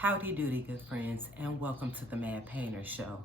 Howdy doody, good friends, and welcome to the Mad Painter Show.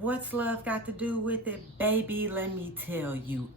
What's love got to do with it? Baby, let me tell you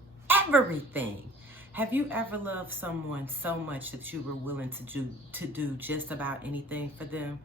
everything. Have you ever loved someone so much that you were willing to do just about anything for them?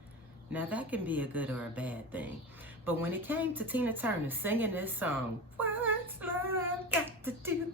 Now that can be a good or a bad thing. But when it came to Tina Turner singing this song, what's love got to do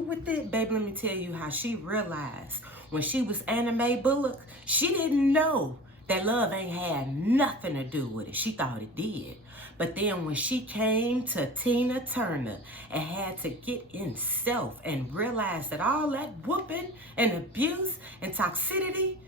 with it? Baby, let me tell you how she realized when she was Anna Mae Bullock, she didn't know that love ain't had nothing to do with it. She thought it did. But then when she came to Tina Turner and had to get in self and realize that all that whooping and abuse and toxicity,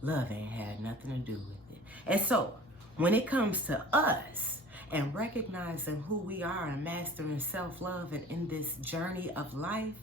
love ain't had nothing to do with it. And so when it comes to us and recognizing who we are and mastering self-love and in this journey of life,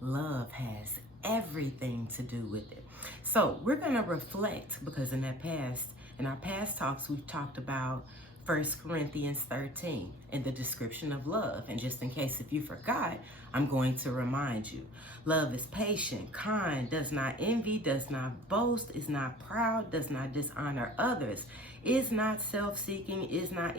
love has everything to do with it. So we're going to reflect because in our past talks, we've talked about 1 Corinthians 13 in the description of love. And just in case if you forgot, I'm going to remind you. Love is patient, kind, does not envy, does not boast, is not proud, does not dishonor others, is not self-seeking, is not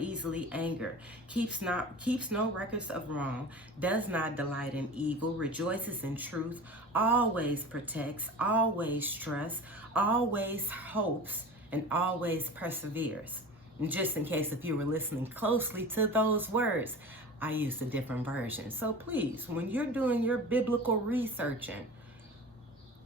easily angered, keeps no records of wrong, does not delight in evil, rejoices in truth, always protects, always trusts, always hopes, and always perseveres. And just in case if you were listening closely to those words, I used a different version. So please, when you're doing your biblical researching,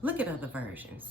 look at other versions.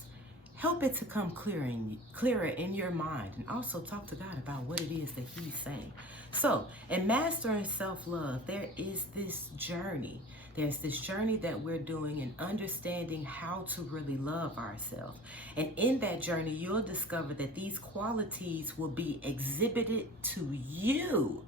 Help it to come clearer in your mind, and also talk to God about what it is that He's saying. So, in mastering self-love, there is this journey. There's this journey that we're doing in understanding how to really love ourselves. And in that journey, you'll discover that these qualities will be exhibited to you.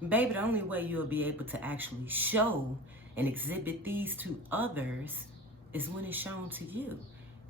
Baby, the only way you'll be able to actually show and exhibit these to others is when it's shown to you.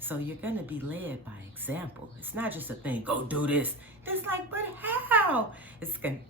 So you're going to be led by example. It's not just a thing, go do this. It's like, but how?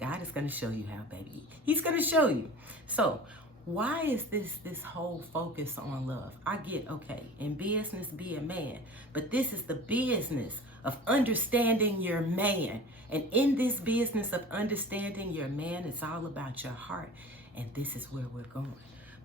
God is going to show you how, baby. He's going to show you. So why is this whole focus on love? I get, okay, in business, be a man. But this is the business of understanding your man. And in this business of understanding your man, it's all about your heart. And this is where we're going.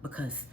Because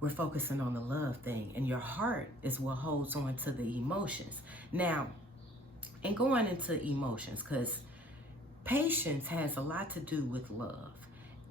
we're focusing on the love thing, and your heart is what holds on to the emotions. Now, and going into emotions, because patience has a lot to do with love,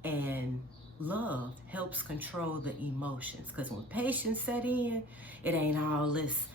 and love helps control the emotions. Because when patience set in, it ain't all this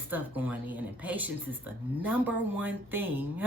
stuff going in, and patience is the number one thing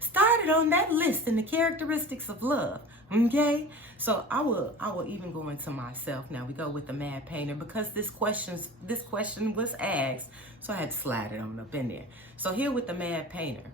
started on that list in the characteristics of love. Okay, so I will even go into myself now. We go with the Mad Painter because this question was asked, so I had to slide it on up in there. So here with the Mad Painter,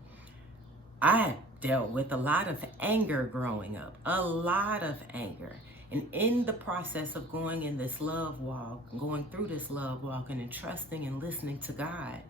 I dealt with a lot of anger growing up, a lot of anger. And in the process of going in this love walk, going through this love walk and trusting and listening to God,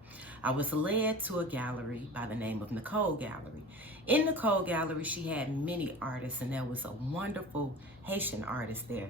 I was led to a gallery by the name of Nicole Gallery. In Nicole Gallery, she had many artists, and there was a wonderful Haitian artist there.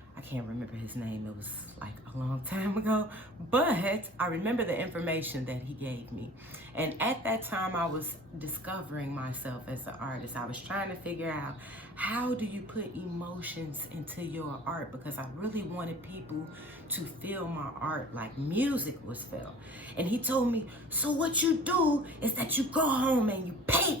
I can't remember his name. It was like a long time ago, but I remember the information that he gave me. And at that time, I was discovering myself as an artist. I was trying to figure out, how do you put emotions into your art? Because I really wanted people to feel my art like music was felt. And he told me, so what you do is that you go home and you paint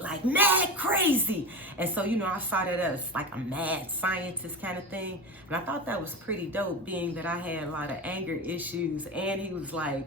like mad crazy. And so, I saw that as like a mad scientist kind of thing. And I thought that was pretty dope, being that I had a lot of anger issues. And he was like,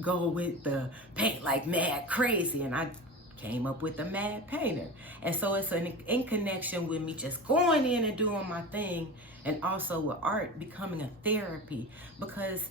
go with the paint like mad crazy. And I came up with the Mad Painter. And so it's in connection with me just going in and doing my thing, and also with art becoming a therapy, because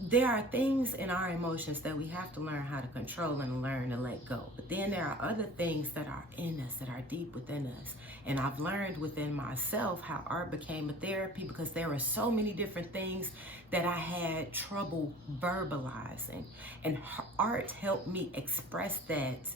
there are things in our emotions that we have to learn how to control and learn to let go. But then there are other things that are in us, that are deep within us. And I've learned within myself how art became a therapy, because there were so many different things that I had trouble verbalizing. And art helped me express that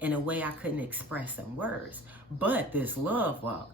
in a way I couldn't express in words. But this love walk,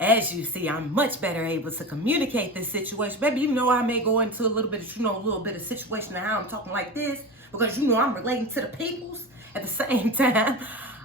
as you see, I'm much better able to communicate this situation. Baby, I may go into a little bit of situation of how I'm talking like this, because I'm relating to the peoples. At the same time,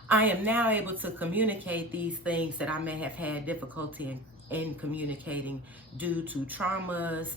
I am now able to communicate these things that I may have had difficulty in communicating due to traumas,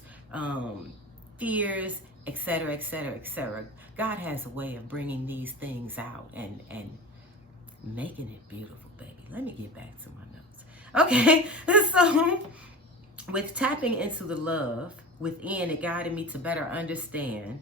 fears, etc., etc., etc. God has a way of bringing these things out and making it beautiful, baby. Let me get back to my notes. Okay, so with tapping into the love within, it guided me to better understand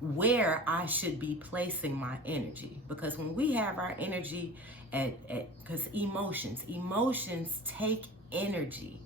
where I should be placing my energy. Because when we have our energy because emotions take energy.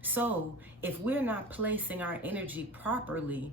So if we're not placing our energy properly,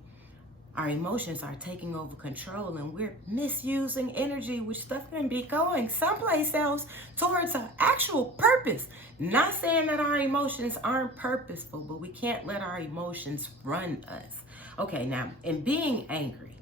our emotions are taking over control and we're misusing energy, which stuff can be going someplace else towards an actual purpose. Not saying that our emotions aren't purposeful, but we can't let our emotions run us. Okay, now, in being angry,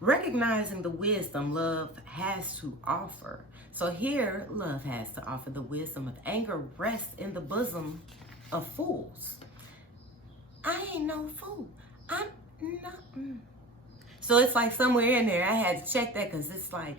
recognizing the wisdom love has to offer. So here, love has to offer the wisdom of anger rests in the bosom of fools. I ain't no fool. I'm not. So it's like somewhere in there, I had to check that, because it's like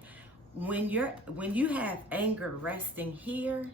when you have anger resting here,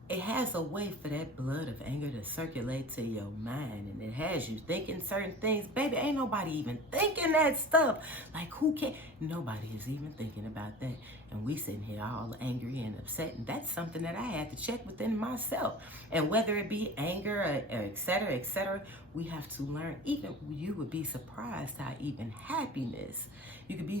it has a way for that blood of anger to circulate to your mind, and it has you thinking certain things. Baby, ain't nobody even thinking that stuff. Like, who can? Nobody is even thinking about that. And we sitting here all angry and upset, and that's something that I had to check within myself. And whether it be anger or et cetera, we have to learn. Even you would be surprised how even happiness, you could be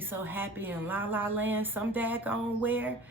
so happy in la la land some daggone where,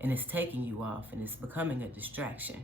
and it's taking you off and it's becoming a distraction.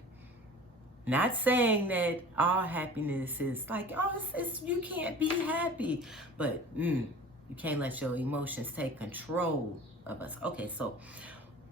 Not saying that all happiness is like, oh, you can't be happy, but you can't let your emotions take control of us. Okay, so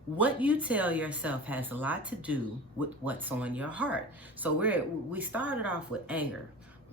what you tell yourself has a lot to do with what's on your heart. So we started off with anger,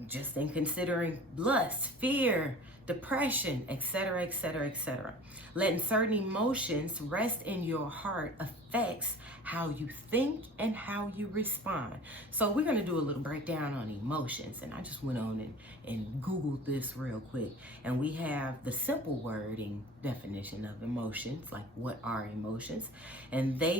just in considering lust, fear, depression, etc., etc., etc. Letting certain emotions rest in your heart affects how you think and how you respond. So we're going to do a little breakdown on emotions. And I just went on and Googled this real quick. And we have the simple wording definition of emotions, like what are emotions? And they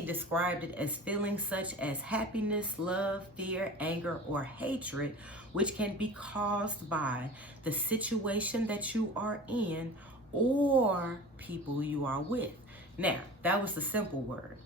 described it as feelings such as happiness, love, fear, anger, or hatred, which can be caused by the situation that you are in or people you are with. Now, that was the simple word.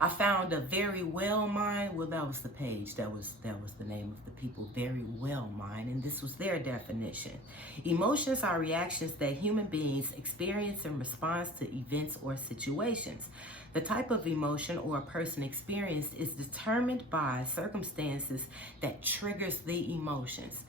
I found a Very Well Mind. Well, that was the page. That was the name of the people, Very Well Mind, and this was their definition. Emotions are reactions that human beings experience in response to events or situations. The type of emotion or a person experienced is determined by circumstances that triggers the emotions.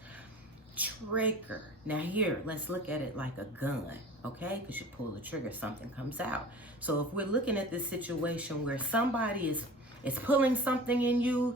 Trigger. Now here, let's look at it like a gun, okay? Because you pull the trigger, something comes out. So if we're looking at this situation where somebody is pulling something in you,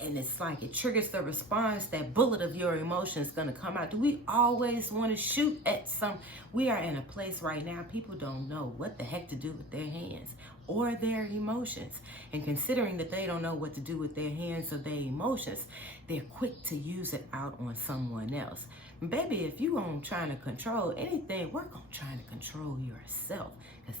and it's like it triggers the response, that bullet of your emotion is going to come out. Do we always want to shoot at some? We are in a place right now, people don't know what the heck to do with their hands or their emotions. And considering that they don't know what to do with their hands or their emotions, they're quick to use it out on someone else. Baby, if you aren't trying to control anything, we're going to try to control yourself, because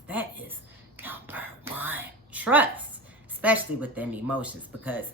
that is number one. Trust, especially with them emotions, because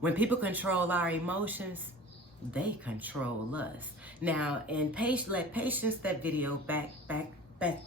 when people control our emotions, they control us. Now, let Patience, that video back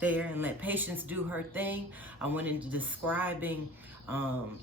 there, and let Patience do her thing. I went into describing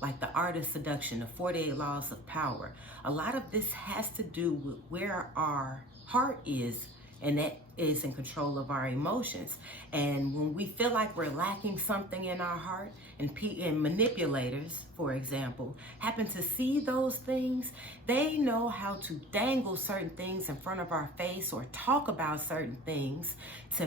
like the art of seduction, the 48 laws of power. A lot of this has to do with where our heart is, and that is in control of our emotions. And when we feel like we're lacking something in our heart, and manipulators, for example, happen to see those things, they know how to dangle certain things in front of our face or talk about certain things to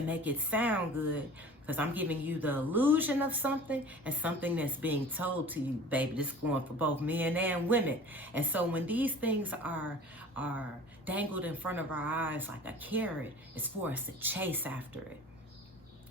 make it sound good, because I'm giving you the illusion of something and something that's being told to you, baby. This is going for both men and women. And so when these things are dangled in front of our eyes like a carrot, it's for us to chase after it.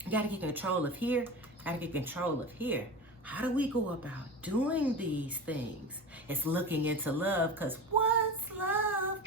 You got to get control of here, got to get control of here. How do we go about doing these things? It's looking into love, because what's love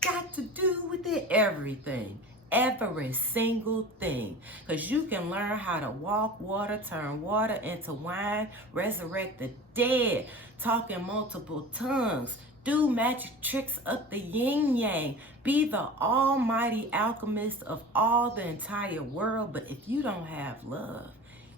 got to do with it? Everything. every single thing. Because you can learn how to walk water, turn water into wine, resurrect the dead, talk in multiple tongues, do magic tricks up the yin yang, be the almighty alchemist of all the entire world. But if you don't have love,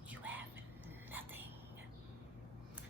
you have nothing.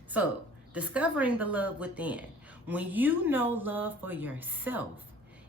So, discovering the love within. When you know love for yourself,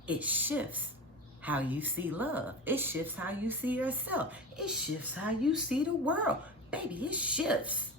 it shifts how you see love. It shifts how you see yourself. It shifts how you see the world. Baby, it shifts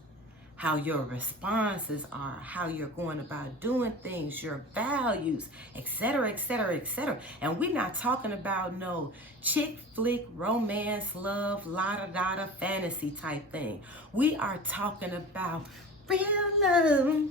how your responses are, how you're going about doing things, your values, etc., etc., etc. And we're not talking about no chick flick, romance, love, la-da-da-da, fantasy type thing. We are talking about real love.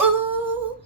Ooh,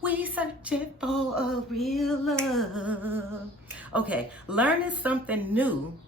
we searching for a real love. Okay, learning something new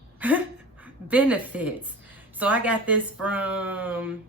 benefits. So I got this from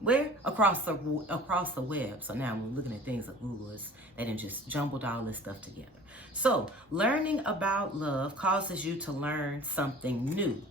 where? Across the web. So now we're looking at things at Google. They didn't just jumbled all this stuff together. So learning about love causes you to learn something new.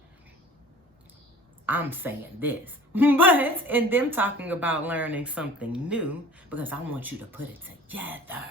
I'm saying this, but in them talking about learning something new, because I want you to put it together.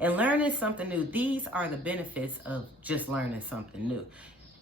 And learning something new, these are the benefits of just learning something new.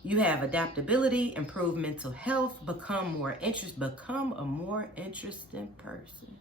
You have adaptability, improve mental health, become a more interesting person.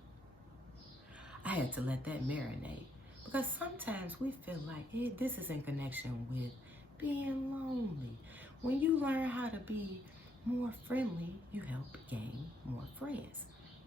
I had to let that marinate because sometimes we feel like this is in connection with being lonely. When you learn how to be more friendly, you help gain more friends.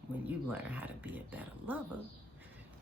When you learn how to be a better lover,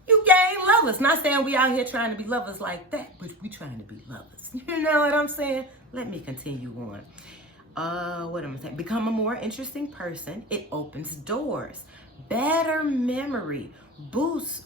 you gain lovers. Not saying we out here trying to be lovers like that, but we trying to be lovers. You know what I'm saying? Let me continue on. What am I saying? Become a more interesting person. It opens doors. Better memory. Boosts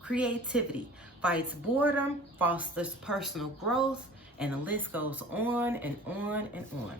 creativity. Fights boredom. Fosters personal growth. And the list goes on and on and on.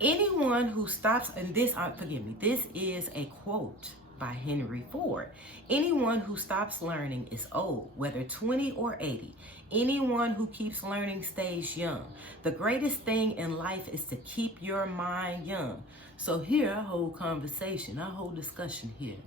Anyone who stops, and this, forgive me, this is a quote by Henry Ford. Anyone who stops learning is old, whether 20 or 80. Anyone who keeps learning stays young. The greatest thing in life is to keep your mind young. So here, our whole conversation, our whole discussion here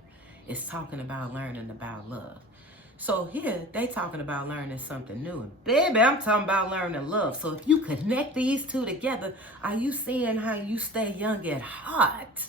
is talking about learning about love. So here, they talking about learning something new. And baby, I'm talking about learning love. So if you connect these two together, are you seeing how you stay young at heart?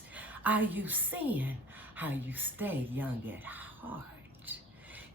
Are you seeing how you stay young at heart?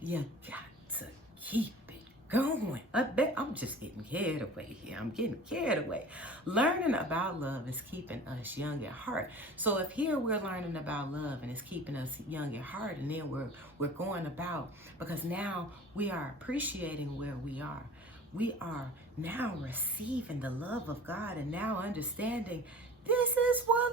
You got to keep it going. I'm just getting carried away here. I'm getting carried away. Learning about love is keeping us young at heart. So if here we're learning about love and it's keeping us young at heart, and then we're going about, because now we are appreciating where we are. We are now receiving the love of God and now understanding this is what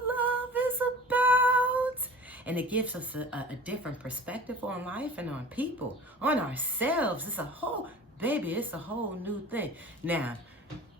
love is about. And it gives us a different perspective on life and on people, on ourselves. It's a whole new thing. Now,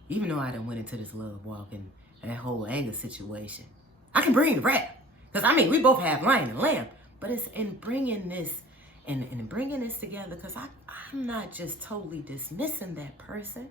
even though I done went into this love walk and that whole anger situation, I can bring the rap. Because, we both have lion and lamb. But it's in bringing this and bringing this together, because I'm not just totally dismissing that person.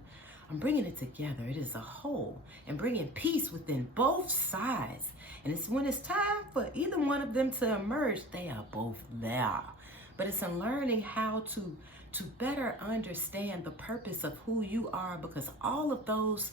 I'm bringing it together. It is a whole, and bringing peace within both sides. And it's when it's time for either one of them to emerge, they are both there. But it's in learning how to better understand the purpose of who you are, because all of those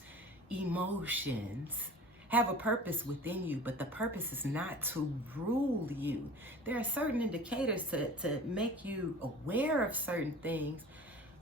emotions have a purpose within you, but the purpose is not to rule you. There are certain indicators to make you aware of certain things,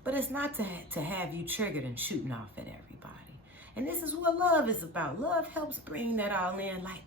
but it's not to have you triggered and shooting off at everybody. And this is what love is about. Love helps bring that all in, like,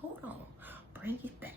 hold on. Bring it back.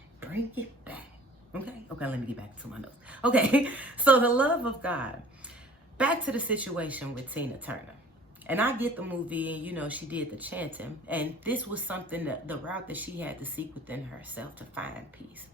Okay, let me get back to my notes. Okay, so the love of God. Back to the situation with Tina Turner. And I get the movie, and, she did the chanting. And this was something that the route that she had to seek within herself to find peace.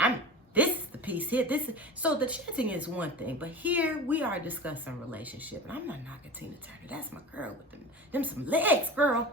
And this is the piece here. So the chanting is one thing, but here we are discussing relationship. And I'm not knocking Tina Turner. That's my girl with them some legs, girl.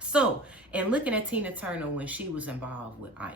So, and looking at Tina Turner when she was involved with Ike,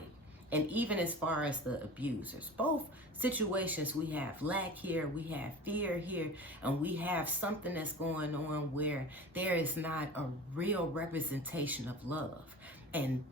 And even as far as the abusers, both situations, we have lack here, we have fear here, and we have something that's going on where there is not a real representation of love. And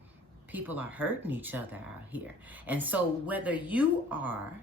people are hurting each other out here. And so whether you are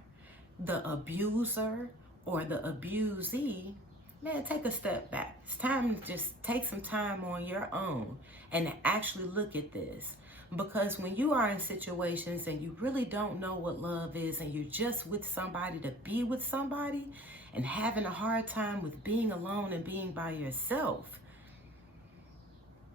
the abuser or the abusee, man, take a step back. It's time to just take some time on your own and actually look at this. Because when you are in situations and you really don't know what love is, and you're just with somebody to be with somebody and having a hard time with being alone and being by yourself,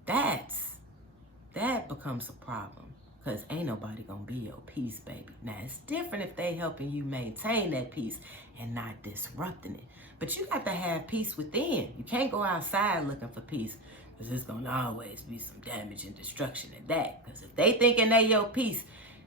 that becomes a problem. Because ain't nobody gonna be your peace, baby. Now, it's different if they helping you maintain that peace and not disrupting it. But you got to have peace within. You can't go outside looking for peace, because there's gonna always be some damage and destruction in that. Because if they thinking they your peace,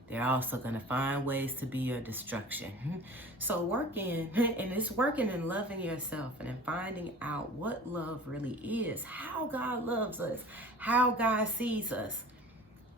they're also gonna find ways to be your destruction. So working, and it's working and loving yourself and then finding out what love really is, how God loves us, how God sees us,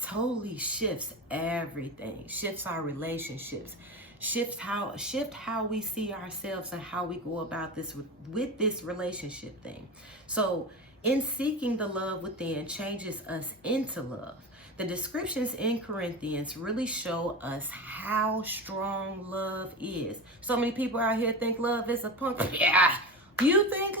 totally shifts everything, shifts our relationships, shift how we see ourselves and how we go about this with this relationship thing. So in seeking the love within changes us into love. The descriptions in Corinthians really show us how strong love is. So many people out here think love is a punk. Yeah, you think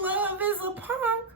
love is a punk?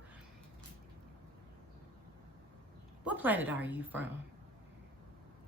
What planet are you from?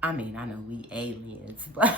I mean, I know we aliens, but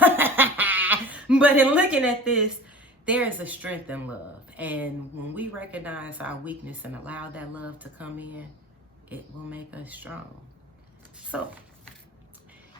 in looking at this, there is a strength in love. And when we recognize our weakness and allow that love to come in, it will make us strong. So,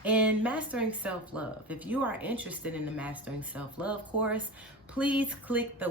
in Mastering Self-Love, if you are interested in the Mastering Self-Love course, please click the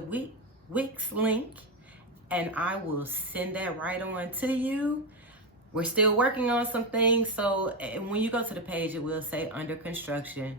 Wix link and I will send that right on to you. We're still working on some things, so when you go to the page, it will say under construction.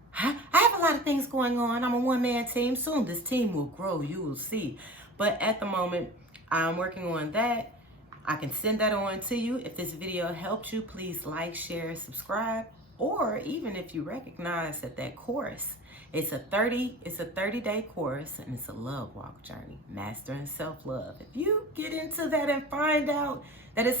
I have a lot of things going on. I'm a one-man team. Soon this team will grow, you will see. But at the moment, I'm working on that. I can send that on to you. If this video helped you, please like, share, subscribe. Or even if you recognize that course, it's a 30-day course, and it's a love walk journey, mastering self-love. If you get into that and find out that it's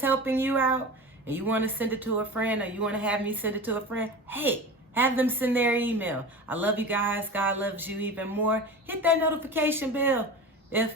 helping you out, and you want to send it to a friend, or you want to have me send it to a friend, hey, have them send their email. I love you guys. God loves you even more. Hit that notification bell if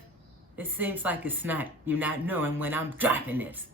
it seems like you're not knowing when I'm dropping this.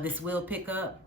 This will pick up.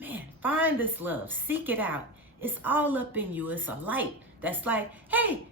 Man, find this love. Seek it out. It's all up in you. It's a light that's like, hey,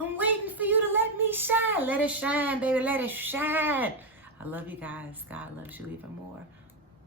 I'm waiting for you to let me shine. Let it shine, baby. Let it shine. I love you guys. God loves you even more.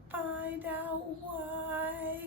Find out why.